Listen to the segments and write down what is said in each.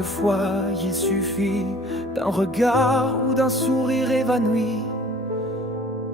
quelquefois il suffit d'un regard ou d'un sourire évanoui,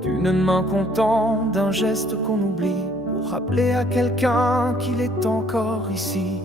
d'une main qu'on tend, d'un geste qu'on oublie, pour rappeler à quelqu'un qu'il est encore ici.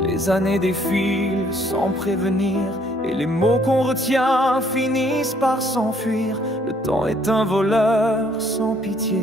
Les années défilent sans prévenir, et les mots qu'on retient finissent par s'enfuir. Le temps est un voleur sans pitié,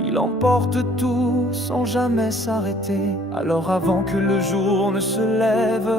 il emporte tout sans jamais s'arrêter. Alors avant que le jour ne se lève,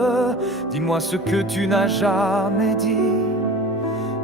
dis-moi ce que tu n'as jamais dit.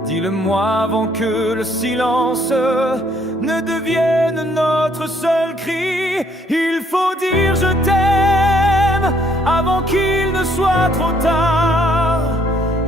Dis-le-moi avant que le silence ne devienne notre seul cri. Il faut dire je t'aime avant qu'il ne soit trop tard,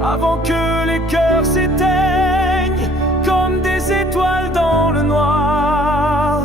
avant que les cœurs s'éteignent comme des étoiles dans le noir.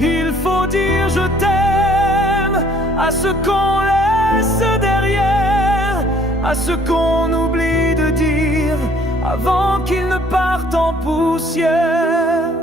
Il faut dire je t'aime à ce qu'on laisse derrière, à ce qu'on oublie de dire avant qu'il ne parte en poussière.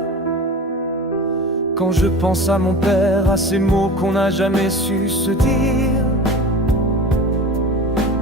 Quand je pense à mon père, à ces mots qu'on n'a jamais su se dire,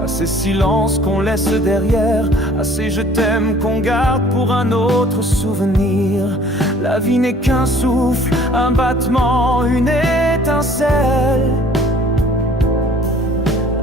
à ces silences qu'on laisse derrière, à ces je t'aime qu'on garde pour un autre souvenir. La vie n'est qu'un souffle, un battement, une étincelle,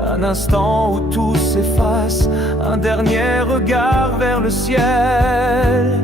un instant où tout s'efface, un dernier regard vers le ciel.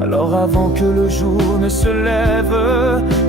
Alors avant que le jour ne se lève,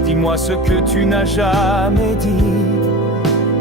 dis-moi ce que tu n'as jamais dit.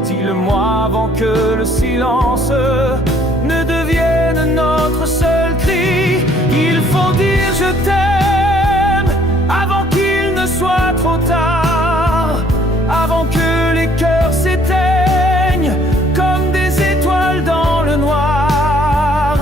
Dis-le-moi avant que le silence ne devienne notre seul cri. Il faut dire je t'aime avant qu'il ne soit trop tard, avant que les cœurs s'éteignent comme des étoiles dans le noir.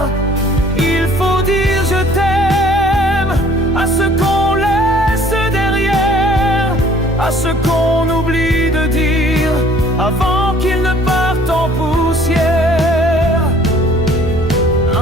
Il faut dire je t'aime à ce qu'on laisse derrière, à ce qu'on oublie de dire avant qu'il ne parte en poussière.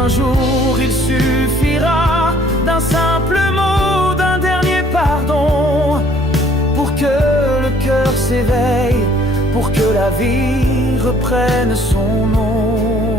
Un jour il suffira d'un simple mot, d'un dernier pardon, pour que le cœur s'éveille, pour que la vie reprenne son nom.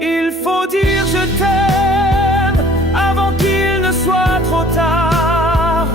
Il faut dire je t'aime avant qu'il ne soit trop tard,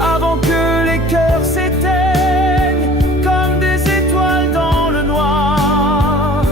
avant que les cœurs s'éteignent comme des étoiles dans le noir.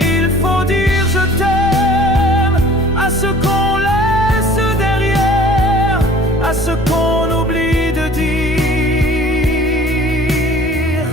Il faut dire je t'aime à ce qu'on laisse derrière, à ce qu'on oublie de dire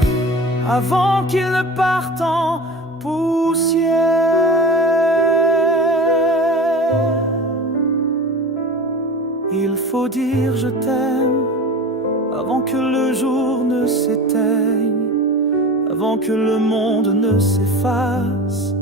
avant qu'il ne parte en poussière. Il faut dire je t'aime avant que le jour ne s'éteigne, avant que le monde ne s'efface,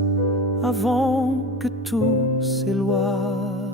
avant que tout s'éloigne.